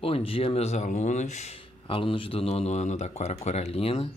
Bom dia, meus alunos do nono ano da Cora Coralina.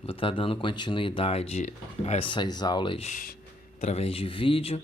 Vou estar dando continuidade a essas aulas através de vídeo.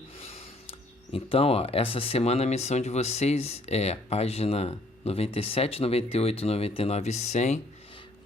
Então, essa semana a missão de vocês é página 97, 98, 99 e 100,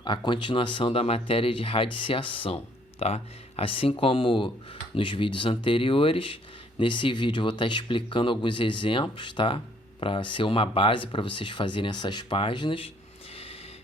a continuação da matéria de radiciação, tá? Assim como nos vídeos anteriores, nesse vídeo eu vou estar explicando alguns exemplos, tá? Para ser uma base para vocês fazerem essas páginas.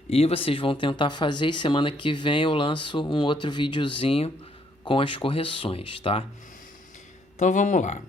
E vocês vão tentar fazer, e semana que vem eu lanço um outro videozinho com as correções, tá? Então vamos lá.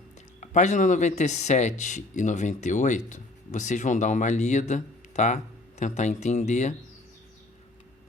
A página 97 e 98, vocês vão dar uma lida, tá? Tentar entender.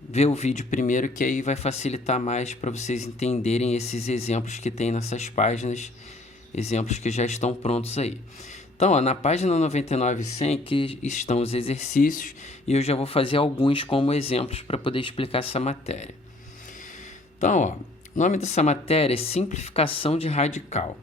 Ver o vídeo primeiro, que aí vai facilitar mais para vocês entenderem esses exemplos que tem nessas páginas, exemplos que já estão prontos aí. Então, na página 99 e 100 que estão os exercícios, e eu já vou fazer alguns como exemplos para poder explicar essa matéria. Então, o nome dessa matéria é simplificação de radical.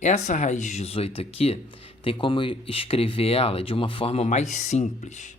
Essa raiz de 18 aqui, tem como escrever ela de uma forma mais simples,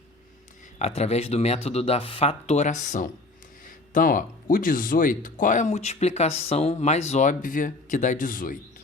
através do método da fatoração. Então, o 18, qual é a multiplicação mais óbvia que dá 18?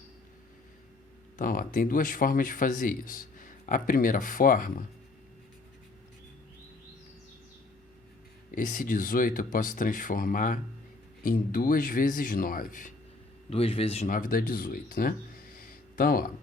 Então, tem duas formas de fazer isso. A primeira forma, esse 18 eu posso transformar em 2 vezes 9. 2 vezes 9 dá 18, né? Então,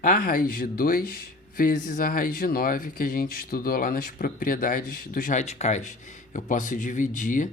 a raiz de 2 vezes a raiz de 9, que a gente estudou lá nas propriedades dos radicais. Eu posso dividir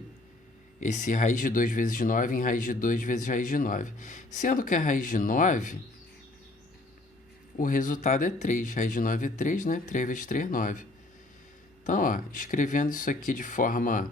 esse raiz de 2 vezes 9 em raiz de 2 vezes raiz de 9. Sendo que a raiz de 9... o resultado é 3. Raiz de 9 é 3, né? 3 vezes 3, 9. Então, escrevendo isso aqui de forma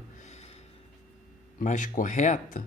mais correta,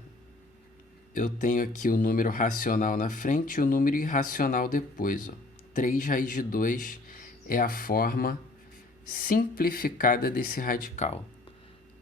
eu tenho aqui o número racional na frente e o número irracional depois. 3 raiz de 2 é a forma simplificada desse radical.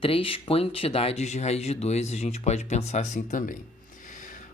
3 quantidades de raiz de 2, a gente pode pensar assim também.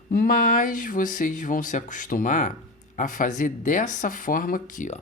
Mas vocês vão se acostumar a fazer dessa forma aqui, A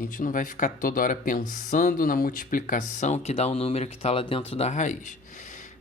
gente não vai ficar toda hora pensando na multiplicação que dá o número que está lá dentro da raiz.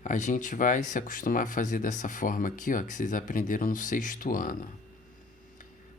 A gente vai se acostumar a fazer dessa forma aqui, que vocês aprenderam no 6º ano.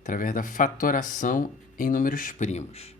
Através da fatoração em números primos.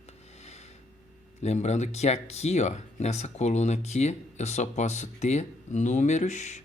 Lembrando que aqui, nessa coluna aqui, eu só posso ter números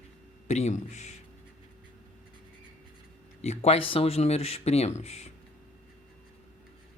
primos. E quais são os números primos?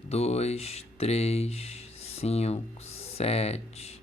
2, 3, 5, 7,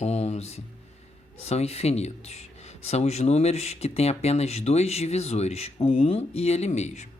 11. São infinitos. São os números que têm apenas 2 divisores, o 1 e ele mesmo.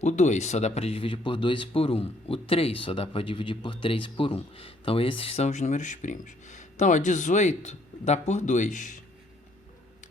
O 2 só dá para dividir por 2 e por 1. O 3 só dá para dividir por 3 e por 1. Então, esses são os números primos. Então, 18 dá por 2.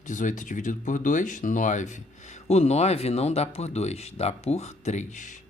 18 dividido por 2, 9. O 9 não dá por 2, dá por 3.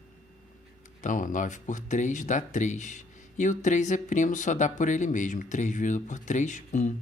Então, 9 por 3 dá 3. E o 3 é primo, só dá por ele mesmo. 3 dividido por 3, 1.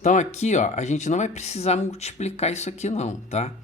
Então, aqui, a gente não vai precisar multiplicar isso aqui não, tá?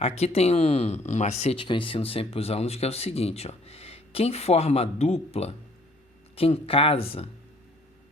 Aqui tem um macete que eu ensino sempre para os alunos, que é o seguinte, quem forma dupla, quem casa,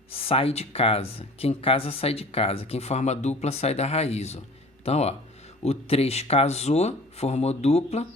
sai de casa. Quem casa, sai de casa. Quem forma dupla, sai da raiz, Então, o 3 casou, formou dupla,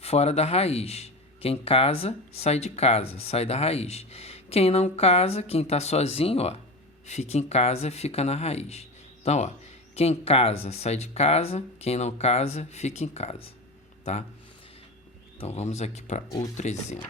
fora da raiz. Quem casa, sai de casa, sai da raiz. Quem não casa, quem está sozinho, fica em casa, fica na raiz. Então, quem casa, sai de casa. Quem não casa, fica em casa, tá? Então, vamos aqui para outro exemplo.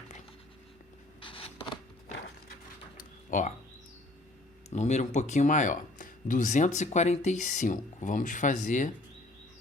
Número um pouquinho maior. 245. Vamos fazer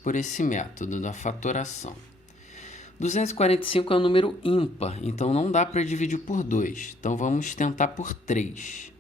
por esse método da fatoração. 245 é um número ímpar, então não dá para dividir por 2. Então, vamos tentar por 3.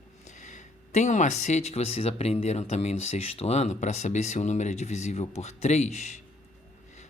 Tem um macete que vocês aprenderam também no 6º ano, para saber se um número é divisível por 3.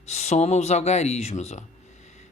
Soma os algarismos.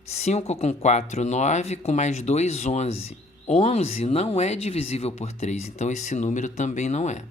5 com 4, 9, com mais 2, 11. 11 não é divisível por 3, então esse número também não é.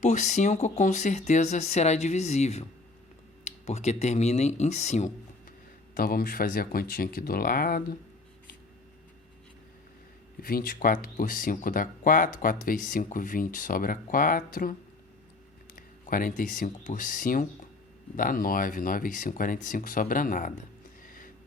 Por 5, com certeza será divisível, porque termina em 5. Então, vamos fazer a continha aqui do lado. 24 por 5 dá 4. 4 vezes 5, 20, sobra 4. 45 por 5 dá 9. 9 vezes 5, 45, sobra nada.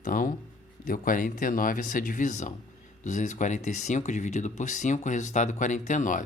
Então, deu 49 essa divisão. 245 dividido por 5, resultado 49.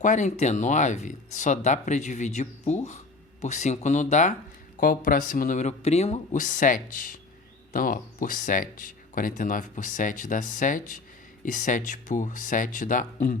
49 só dá para dividir por 5 não dá. Qual o próximo número primo? O 7. Então, ó, por 7. 49 por 7 dá 7. E 7 por 7 dá 1.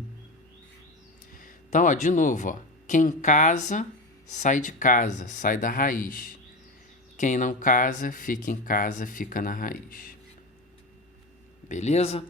Então, ó, de novo, ó, quem casa, sai de casa, sai da raiz. Quem não casa, fica em casa, fica na raiz. Beleza?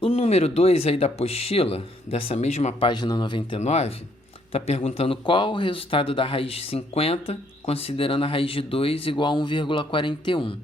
O número 2 aí da apostila, dessa mesma página 99, está perguntando qual o resultado da raiz de 50, considerando a raiz de 2 igual a 1,41.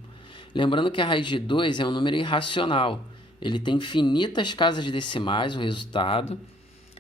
Lembrando que a raiz de 2 é um número irracional. Ele tem infinitas casas decimais, o resultado,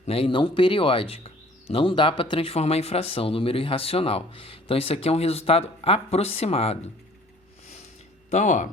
né, e não periódica. Não dá para transformar em fração, número irracional. Então, isso aqui é um resultado aproximado. Então, ó,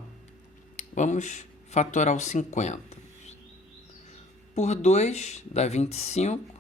vamos fatorar o 50. Por 2 dá 25.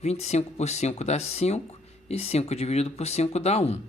25 por 5 dá 5. E 5 dividido por 5 dá 1.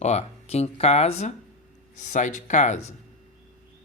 Ó, quem casa, sai de casa.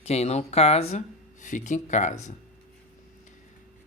Quem não casa, fica em casa.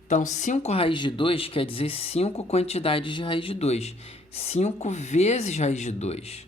Então, 5 raiz de 2 quer dizer 5 quantidades de raiz de 2. 5 vezes raiz de 2.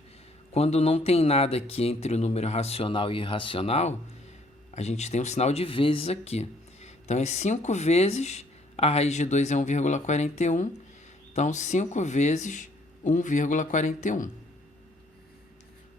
Quando não tem nada aqui entre o número racional e irracional, a gente tem um sinal de vezes aqui. Então, é 5 vezes, a raiz de 2 é 1,41. Então, 5 vezes 1,41.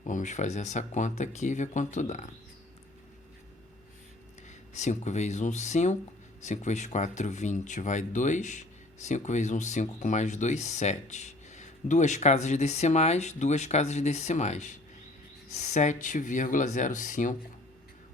Vamos fazer essa conta aqui e ver quanto dá. 5 vezes 1, 5. 5 vezes 4, 20, vai 2. 5 vezes 1, 5, com mais 2, 7. Duas casas decimais, duas casas decimais. 7,05,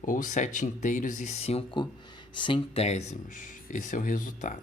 ou 7 inteiros e 5 centésimos. Esse é o resultado.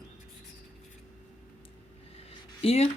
E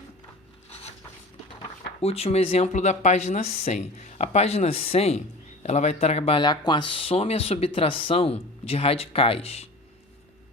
último exemplo da página 100. A página 100, ela vai trabalhar com a soma e a subtração de radicais.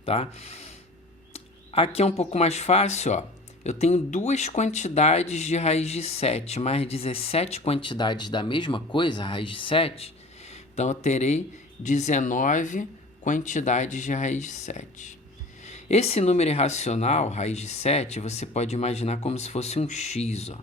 Tá? Aqui é um pouco mais fácil, ó. Eu tenho duas quantidades de raiz de 7, mais 17 quantidades da mesma coisa, raiz de 7. Então, eu terei 19 quantidades de raiz de 7. Esse número irracional, raiz de 7, você pode imaginar como se fosse um x. Ó.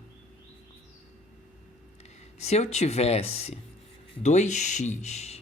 Se eu tivesse 2x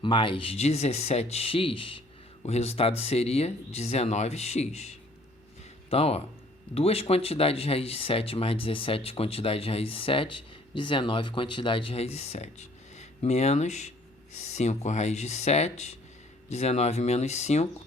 mais 17x, o resultado seria 19x. Então, ó, duas quantidades de raiz de 7 mais 17 quantidades de raiz de 7, 19 quantidades de raiz de 7. Menos 5 raiz de 7, 19 menos 5,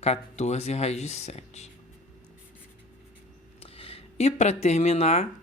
14 raiz de 7. E para terminar,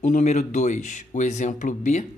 o número 2, o exemplo B.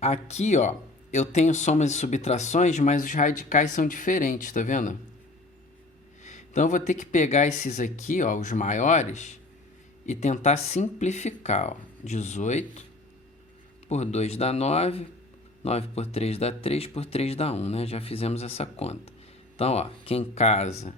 Aqui, ó, eu tenho somas e subtrações, mas os radicais são diferentes, tá vendo? Então, eu vou ter que pegar esses aqui, ó, os maiores, e tentar simplificar. Ó. 18 por 2 dá 9, 9 por 3 dá 3, por 3 dá 1, né? Já fizemos essa conta. Então, ó, quem casa,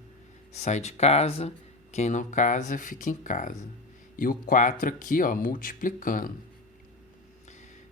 sai de casa, quem não casa, fica em casa. E o 4 aqui, ó, multiplicando.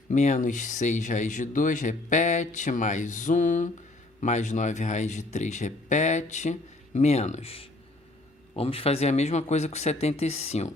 Menos 6 raiz de 2, repete, mais 1, mais 9 raiz de 3, repete, menos. Vamos fazer a mesma coisa com 75.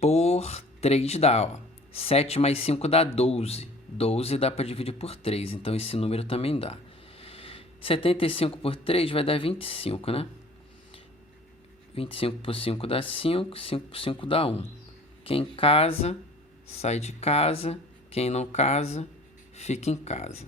Por 3 dá, ó. 7 mais 5 dá 12. 12 dá para dividir por 3, então esse número também dá. 75 por 3 vai dar 25, né? 25 por 5 dá 5, 5 por 5 dá 1. Quem casa, sai de casa. Quem não casa, fica em casa.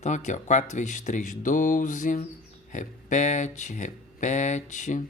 Então, aqui, ó, 4 vezes 3, 12. Repete, repete.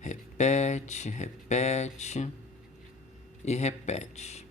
Repete, repete. E repete.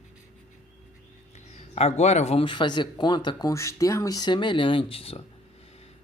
Agora, vamos fazer conta com os termos semelhantes. Ó.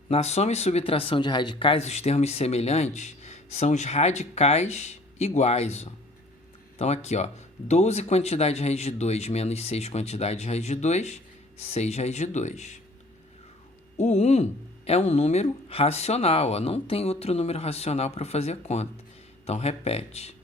Na soma e subtração de radicais, os termos semelhantes são os radicais iguais. Ó. Então, aqui, ó, 12 quantidade de raiz de 2 menos 6 quantidade de raiz de 2, 6 raiz de 2. O 1 é um número racional, ó, não tem outro número racional para fazer conta. Então, repete.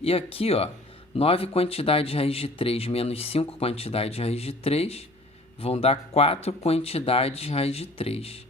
E aqui, ó, 9 quantidade de raiz de 3 menos 5 quantidade de raiz de 3 vão dar 4 quantidades de raiz de 3.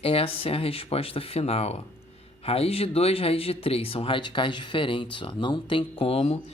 Essa é a resposta final. Ó. Raiz de 2 e raiz de 3 são radicais diferentes. Ó. Não tem como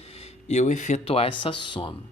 eu efetuar essa soma.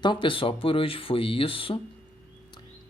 Então, pessoal, por hoje foi isso.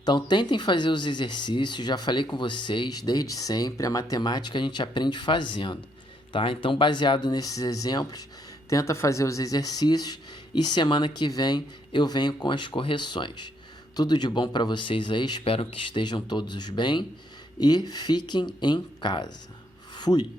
Então, tentem fazer os exercícios. Já falei com vocês, desde sempre, a matemática a gente aprende fazendo. Tá? Então, baseado nesses exemplos, tenta fazer os exercícios e semana que vem eu venho com as correções. Tudo de bom para vocês aí, espero que estejam todos bem e fiquem em casa. Fui!